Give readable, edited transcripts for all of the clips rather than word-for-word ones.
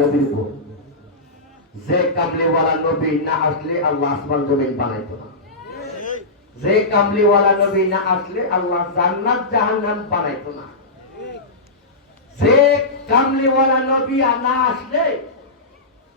নবীর গুণ, যে কামলিওয়ালা নবী না আসলে আল্লাহ আসমান জমিন বানাইতো না, যে কামলিওয়ালা নবী না আসলে আল্লাহ জান্নাত জাহান্নাম বানাইতো না, যে কামলিওয়ালা নবী না আসলে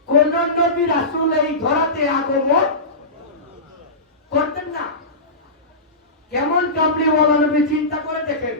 কোন নবী রাসূল এই ধরাতে আগমন করতেন না। কেমন কামলিওয়ালা নবী চিন্তা করে দেখেন।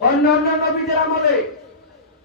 অন্যান্য নবীদের আমলে,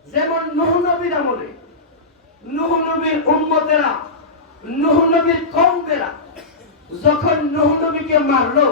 যেমন নূহ নবীর আমলে, নূহ নবীর উম্মতেরা, নূহ নবীর কওমেরা যখন নূহ নবীকে মারলো,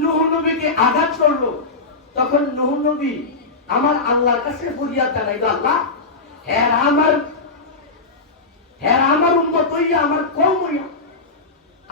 নূহ নবীকে আঘাত করলো, তখন নূহ নবী আমার আল্লাহর কাছে ফরিয়াদ জানাইলো, আল্লাহ আমার উম্মত হইয়া, আমার কওম হইয়া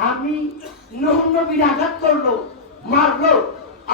আমি নূহ নবীর আঘাত করলো, মারলো,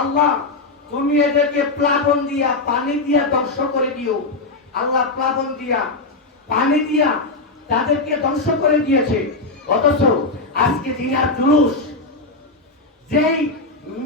আল্লাহ তুমি এদেরকে প্লাবন দিয়া, পানি দিয়া ধ্বংস করে দিও। আল্লাহ প্লাবন দিয়া, পানি দিয়া তাদেরকে ধ্বংস করে দিয়েছে। অথচ আজকে দিনার জুলুস, যেই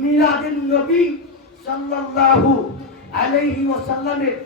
মিলাদুন নবী সাল্লাল্লাহু আলাইহি ওয়াসাল্লামের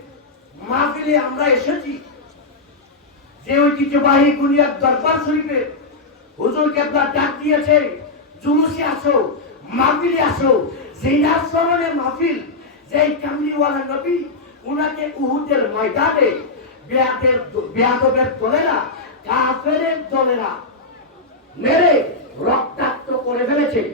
মাহফিলে আমরা এসেছি, যে ঐতিহ্যবাহী কুনিয়ার দরবার শরীফে হুজুর কেবলা ডাক দিয়েছে, জুলুসে আসো, মাহফিলে আসো। জিনার স্মরণে মাহফিল, যেই কামলিওয়ালা নবী উনাকে উহুদের ময়দানে বেয়াদবের দলেরা, কাফেরের দলেরা মেরে রক্তাক্ত করে ফেলেছে,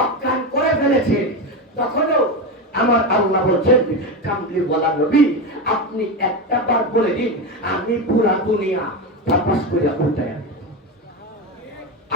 অজ্ঞান করে ফেলেছে, তখনও আমার আল্লাহ বলছেন, কামলিওয়ালা নবী আপনি একটা বার বলে দিন, আমি পুরা দুনিয়া তাপাস করে উঠায়।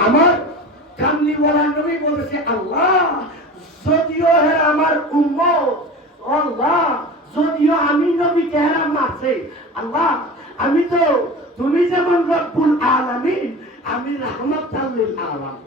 আমার কামলিওয়ালা নবী বলেছে, আল্লাহ যদিও হেরা আমার উম্মত, আল্লাহ যদিও আমি নবীকে হেরা মারছে, আল্লাহ আমি তো, তুমি যেমন রব্বুল আলামিন, আমি রাহমাতুল লিল আলামিন।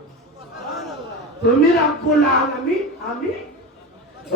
তুমি রব্বুল আলামিন, আমি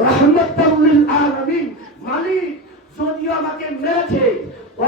রাহমাতুল লিল আলামিন। মালিক যদিও আমাকে মেরেছে,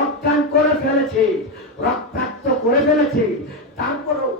অজ্ঞান করে ফেলেছে, রক্তাক্ত করে ফেলেছে, তারপরও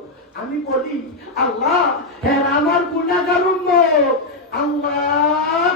আমি বলি, আল্লাহ এরা আমার গুনাহগার উম্মত, আল্লাহ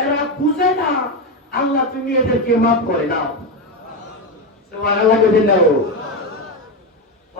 এরা বুঝে না, আল্লাহ তুমি এদেরকে মাফ করে দাও। সুবহানাল্লাহ বলেন না?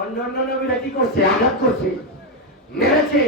অন্যান্য নবীরা কি করছে? আঘাত করছে, মেরেছে,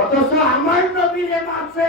অথচ আমার নবীরে মারছে।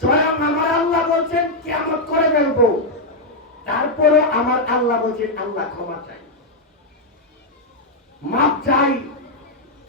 স্বয়ং আমার আল্লাহ বলছেন কিয়ামত করে ফেলবো, তারপরে আমার আল্লাহ বলছেন, আল্লাহ ক্ষমা চাই, মাফ চাই,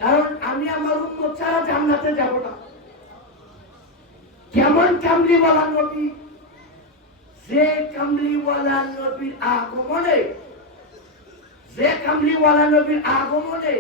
কারণ আমি আমার উম্মত ছাড়া জান্নাতে যাব না। কেমন কামলিওয়ালা নবী, যে কামলিওয়ালা নবীর আগমনে, যে কামলিওয়ালা নবীর আগমনে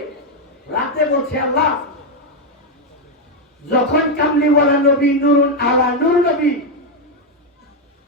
রাতে বলছে, আল্লাহ যখন কামলিওয়ালা নবী নূরুন আলা নূর নবী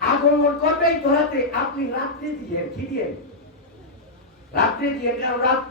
আগমন করবে ধরাতে, আপনি রাত্রে দিয়ে কি দিয়ে, রাত্রে দিয়ে, কারণ রাত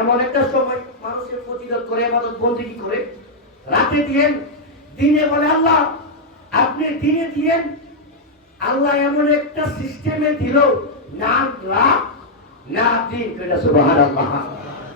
এমন একটা সময় মানুষের প্রতিরোধ করে, ইবাদত বন্দেগী করে, রাতে দিয়েন। দিনে বলে আল্লাহ আপনি দিনে দিয়েন, আল্লাহ এমন একটা সিস্টেমে দিল, না রাত না দিন। সুবহানাল্লাহ।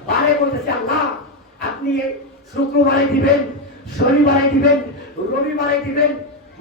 পারে বলতেছে, আল্লাহ আপনি শুক্রবারে দিবেন, শনিবারে দিবেন, রবিবারে দিবেন,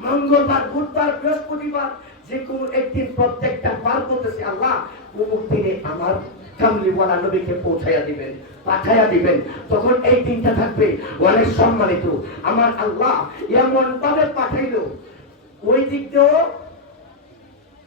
মঙ্গলবার, বুধবার, বৃহস্পতিবার, যে কোনো একদিন প্রত্যেকটা বার করতেছে, আল্লাহ অমুক দিনে আমার কামলিওয়ালা নবীকে পৌঁছাইয়া দিবেন, পাঠাইয়া দিবেন। তখন এই দিনটা থাকবে অনেক সম্মানিত। আমার আল্লাহ এমন ভাবে পাঠাইলো, ওই দিক দিয়েও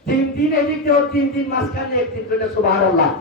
3 দিন, এদিক দিয়েও 3 দিন, মাঝখানে একদিন। সুবহানাল্লাহ।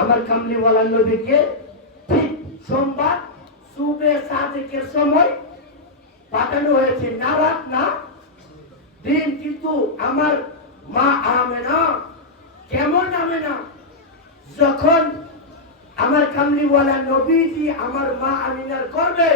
আমার কামলিওয়ালা নবীকে ঠিক সোমবার সুবে সাদিকের সময় পাঠানো হয়েছে, না রাত না দিন। কিন্তু আমার মা আমেনা, কেমন আমেনা, যখন আমার কামলিওয়ালা নবীজি আমার মা আমিনার করবে,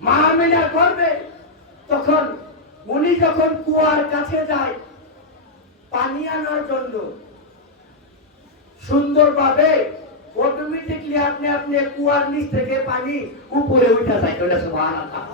মা আমিনার করবে, তখন উনি যখন কুয়ার কাছে যায় পানি আনার জন্য, সুন্দরভাবে অটোমেটিকলি আপনি আপনি কুয়ার নিচ থেকে পানি উপরে উঠে যায়। সুবহানাল্লাহ।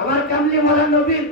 আমার কামলিওয়ালা নবীর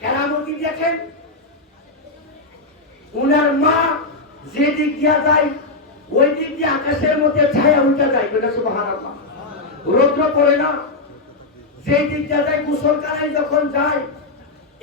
কেরামতি দেখেন, উনার মা যে দিক দিয়া যায়, ওই দিক দিয়ে আকাশের মধ্যে ছায়া উঠে যায়। সুবহানাল্লাহ। রৌদ্র পড়ে না, যে দিক দিয়ে যায়, গোসলখানায় যখন যায়,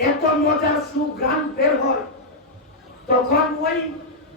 এত মজার সুঘ্রাণ বের হয়, তখন ওই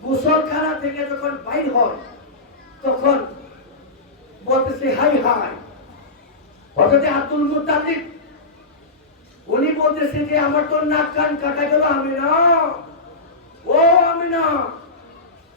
গোসলখানা থেকে যখন বাইর হয় তখন বলতেছে হাই হাই। হযরত আব্দুল মুত্তালিব উনি বলতেছে যে আমার তো নাক কান কাটা গেল। আমিনা, ও আমিনা,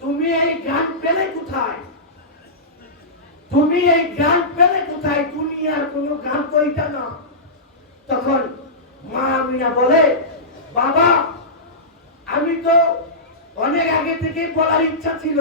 তুমি এই গান পেলে কোথায়? তুমি এই গান পেলে কোথায়? দুনিয়ার কোনো গান তো এটা না। তখন মা আমিনা বলে, বাবা আমি তো অনেক আগে থেকে বলার ইচ্ছা ছিল,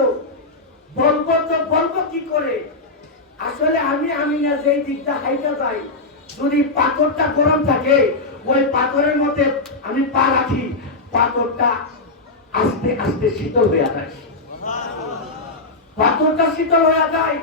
বলবো তো বলবো কি করে। আসলে আমি আমিনা যেই দিকটা হাইটা যাই, যদি পাথরটা গরম থাকে ওই পাথরের মধ্যে আমি পা রাখি, পাথরটা আস্তে আস্তে শীতল হয়ে যায়। পাথরটা শীতল হয়ে যায়।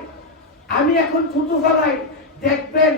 আমি এখন থুতু ফেলাই, দেখবেন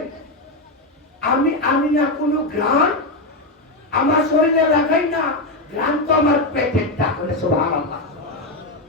আমি না কোনো ঘ্রাণ আমার শরীরে লাগাই না, ঘ্রাণ তো আমার পেটের টাকলে। সুবহানাল্লাহ,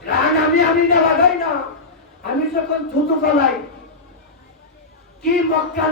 ঘ্রাণ আমি না লাগাই না। আমি যখন থুতু ফেলাই কি মক্কা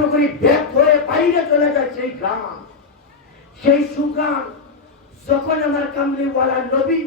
নগরী ব্যাগ ধরে বাইরে চলে যায় সেই ঘ্রাণ, সেই সুঘ্রাণ। যখন আমার কামলিওয়ালা নবী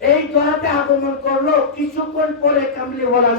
এই দোয়াতে আগমন করলো, কিছুক্ষণ পরে কামলিওয়ালা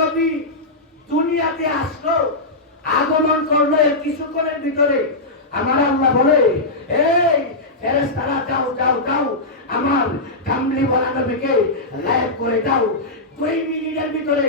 নবী দুনিয়াতে আসলো, আগমন করলো। এর কিছুক্ষণের ভিতরে আমার আল্লাহ বলে, এই ফেরেশতারা যাও যাও যাও, আমার কামলিওয়ালা নবীকে গায়েব করে দাও। 2 মিনিটের ভিতরে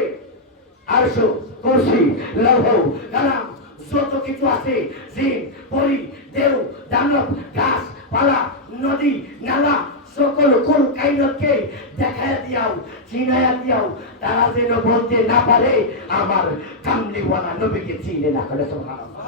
আরশ, কুরসি, লৌহ, কালাম যত কিছু আছে, জিন, পরি, দেব, দানব, গাছ পালা, নদী নালা, সকল কুল কাইনতকে দেখায় দিয়াও, চিনায়া দিয়াও, তারা যেন বলতে না পারে আমার কামলিওয়ালা নবীকে চিনে না। করে সুবহানাল্লাহ,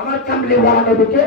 আমার কামলিওয়ালা নবীকে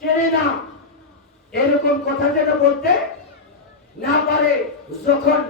চেনে না, এরকম কথা যেন বলতে না পারে। যখন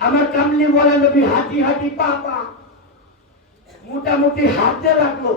আমার কামলিওয়ালা নবী হাঁটি হাঁটি পা পা মোটামুটি হাঁটতে লাগলো,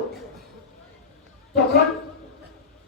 তখন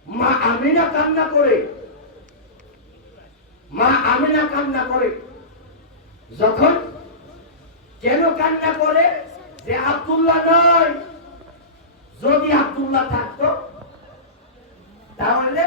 মা আমিনা কান্না করে। যখন কেন কান্না করে? যে আব্দুল্লাহ নয়, যদি আব্দুল্লাহ থাকতো তাহলে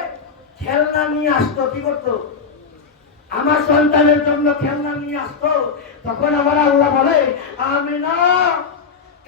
খেলনা নিয়ে আসতো। কি করতো? আমার সন্তানের জন্য খেলনা নিয়ে আসতো। তখন আমার আল্লাহ বলে, আমিনা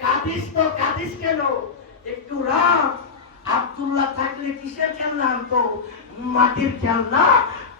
কাঁদিস তো, কাঁদিস কেন? একটু রাখ, আব্দুল্লাহ থাকলে কিসের খেলনা আনতো? মাটির খেলনা।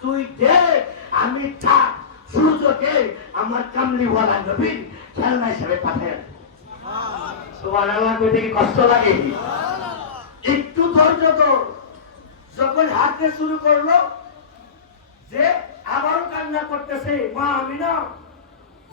তুই দেখ, আমি থাক সূর্যকে আমার কামলিওয়ালা নবীর খেলনা হিসেবে পাঠায়। সুবহানাল্লাহ, কইতে কি কষ্ট লাগে? একটু ধৈর্য ধর। যখন হাঁটতে শুরু করলো, যে আবারও কান্না করতেছে মা আমিনা।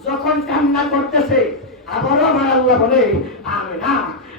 যখন কান্না করতেছে আবারও আমার আল্লাহ বলে, আমিনা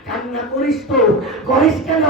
কান্না করিস তো, করিস কেন?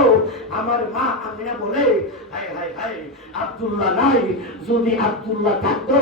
আমার মা আমিনা বলে, হায় হায় হায়, আব্দুল্লাহ নাই। যদি আব্দুল্লাহ থাকতো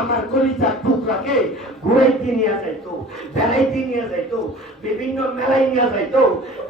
আমার কলিজার টুকরাকে ঘুরাইতে নিয়ে যাইতো, বেড়াইতে নিয়ে যাইতো, বিভিন্ন মেলায় নিয়ে যাইতো।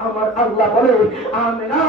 আমার আল্লাহ বলে, আমিনা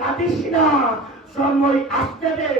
কাঁদিস না, সময় আসতে দে,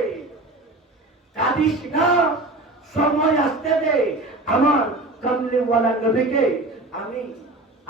কাঁদিস না, সময় আসতে দে। আমার কামলিওয়ালা নবীকে আমি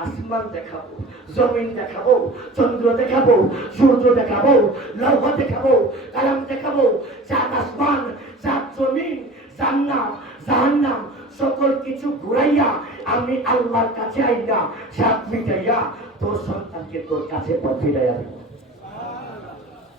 আসমান দেখাবো, জমিন দেখাবো, চন্দ্র দেখাবো, সূর্য দেখাবো, লৌহ দেখাবো, কালাম দেখাবো, সাত আসমান, সাত জমিন, জান্নাত জাহান্নাম, সকল কিছু ঘুরাইয়া আমি আল্লাহর কাছে আইনা সাত মিটাইয়া তোর সন্তানকে তোর কাছে ফিরাইয়া দিব।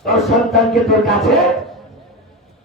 তোর সন্তানকে তোর কাছে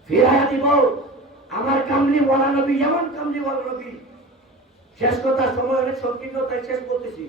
ফিরাইয়া দিব। আমার কামলিওয়ালা নবী এমন কামলিওয়ালা নবী। শেষ কথার সময় অনেক সংকীর্ণতায় শেষ করতেছি।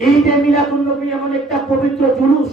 ঈদে মিলাদুন নবী এমন একটা পবিত্র জুলুস।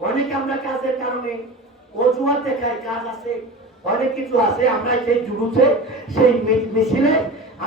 অনেকে আমরা কাজের কারণে অজুহাত দেখাই, কাজ আছে, অনেক কিছু আছে, আমরা সেই জুলুসে, সেই মিছিলে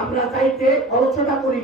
আমরা চাইতে অলসতা করি।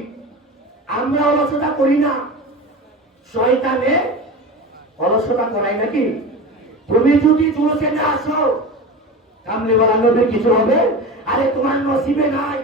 আমরা অলসতা করি না, শয়তানে অলসতা করাই নাকি? তুমি যদি জুলুসে না আসো, কামলিওয়ালা নবীর কিছু হবে? আরে তোমার নসিবে নাই,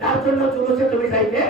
তার জন্য জুলুসে তুমি যাইতে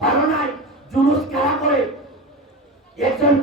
পারো নাই। জুলুস কারা করে? একজন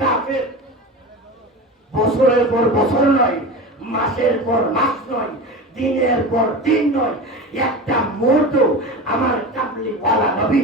কাফের বছরের পর বছর নয়, মাসের পর মাস নয়, দিনের পর দিন নয়, একটা মুহূর্ত আমার কামলিওয়ালা নবী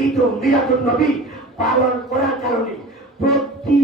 ঈদ মিলাদুন নবী পালন করার কারণে প্রতি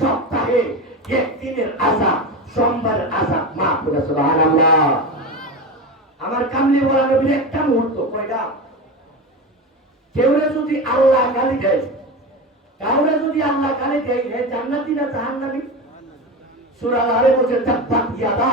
সপ্তাহে একদিনের আযাব, সোমবারের আযাব মাফ করে। সুবহানাল্লাহ। আমার কামলিওয়ালা নবীর একটা মুহূর্ত কয়টা, কেউ যদি আল্লাহ গালি দেয়, কাউরে যদি আল্লাহ গালি দেয়, হে জান্নাতি না জাহান্নামী? সূরা আলে বলছে তাব্বাত ইয়াদা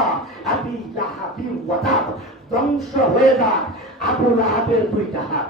আবি লাহাবি ওয়া তাব, ধ্বংস হয়ে যায় আবু লাহাবের দুইটা হাত।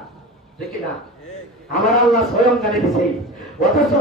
দেখি না, আমার আল্লাহ স্বয়ং গালি দিছে। অথচ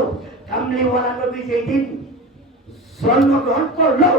কামলিওয়ালা নবী যেই দিন জন্মগ্রহণ করলো,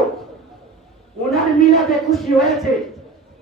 ওনার মিলাদে খুশি হয়েছে।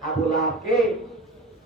আবু লাহাবকে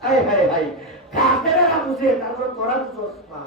আয় হায় হায় কাফেররা বুঝে, তারপর তোরা বুঝছ না।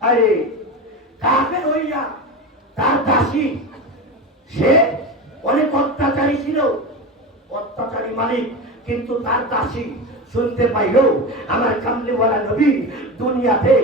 আরে কাফের হইয়া তার দাসী, সে অনেক অত্যাচারী ছিল, অত্যাচারী মালিক, কিন্তু তার দাসী শুনতে পাইল আমার কামলিওয়ালা নবী দুনিয়াতে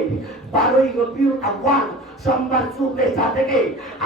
12ই রবিউল আউয়াল সোমবার চুপেসা থেকে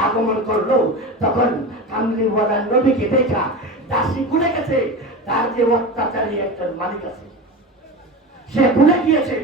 আগমন করলো। তখন কামলিওয়ালা নবীকে দেখা দাসী ভুলে গেছে তার যে অত্যাচারী একজন মালিক আছে, সে ভুলে গিয়েছে।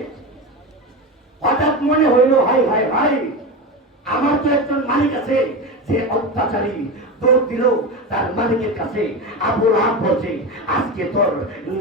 হঠাৎ মনে হইল, হাই হাই হাই, আমার তো একজন মালিক আছে যে অত্যাচারী। দৌড় দিল তার মালিকের কাছে। আবু লাহাব বলছে, আজকে তোর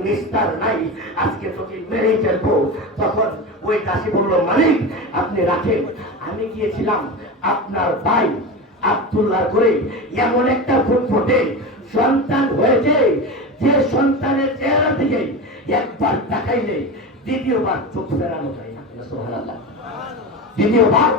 নিস্তার নাই, আজকে তোকে মেরে ফেলবো। তখন ওই দাসী বলল, মালিক আপনি রাখেন, আমি গিয়েছিলাম আপনার ভাই আব্দুল্লাহ করে, এমন একটা ফুটফুটে সন্তান হয়েছে যে সন্তানের চেহারা দিকে একবার তাকাইলে দ্বিতীয়বার চোখ ফেরানো যায় না। সুবহানাল্লাহ। দ্বিতীয়বার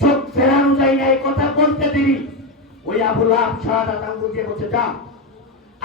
চোখ ফেরানো যায় না, এই কথা বলতে দেরি। ওই আবু লাহাব শাহাদাত আঙ্গুল দিয়ে বলছে, যা,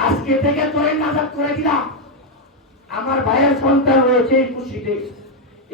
আজকে থেকে তোরে নাজাত করে দিলাম, আমার ভাইয়ের সন্তান হয়েছে এই খুশিতে।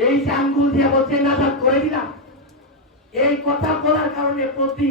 এই যে আঙ্গুল দিয়ে বলছে নাজাত করে দিলাম, এই কথা বলার কারণে প্রতি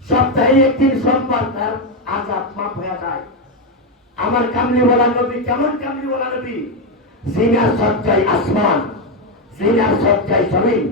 সপ্তাহে একদিন সোমবার তার আযাব মাফ হয়ে যায়। আমার কামলিওয়ালা নবী কেমন কামলিওয়ালা নবী? জিনার সজ্জায় আসমান, জিনার সজ্জায় জমিন,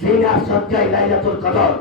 জিনার সজ্জায় লাইলাতুল কদর,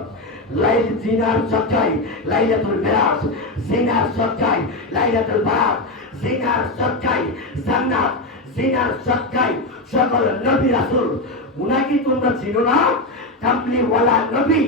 জিনার সজ্জায় লাইলাতুল মিরাজ, জিনার সজ্জায় লাইলাতুল বারাত, জিনার সজ্জায় জান্নাত, জিনার সজ্জায় সকল নবী রাসূল। উনাকে তোমরা চিনো না? কামলিওয়ালা নবী,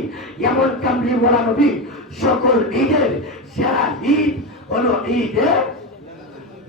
এমন কামলিওয়ালা নবী, সকল ঈদের সেরা ঈদ হলো ঈদে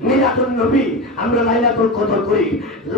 মিলাদুন নবী। আমরা লাইলাতুল কদর করি,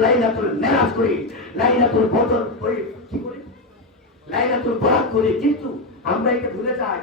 লাইলাতুল মিরাজ করি, লাইলাতুল বদর করি, কি করি, লাইলাতুল বরাত করি, কিন্তু আমরা এটা ভুলে যাই।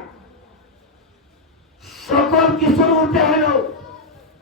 সকল কিছুর উল্টে হলো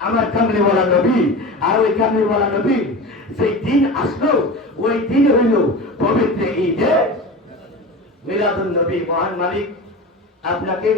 আমার কামলিওয়ালা নবী। আর ওই কামলিওয়ালা নবী সেই দিন আসলো, ওই দিন হইল পবিত্র ঈদে মিলাদুন নবী। মহান মালিক আপনাকে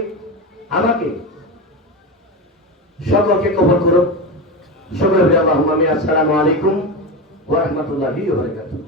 আমাকে সকলকে কবুল করুন। সকলে আল্লাহুম্মা আমিন। আসসালামু আলাইকুম ওয়া রাহমাতুল্লাহি ওয়া বারাকাতুহু।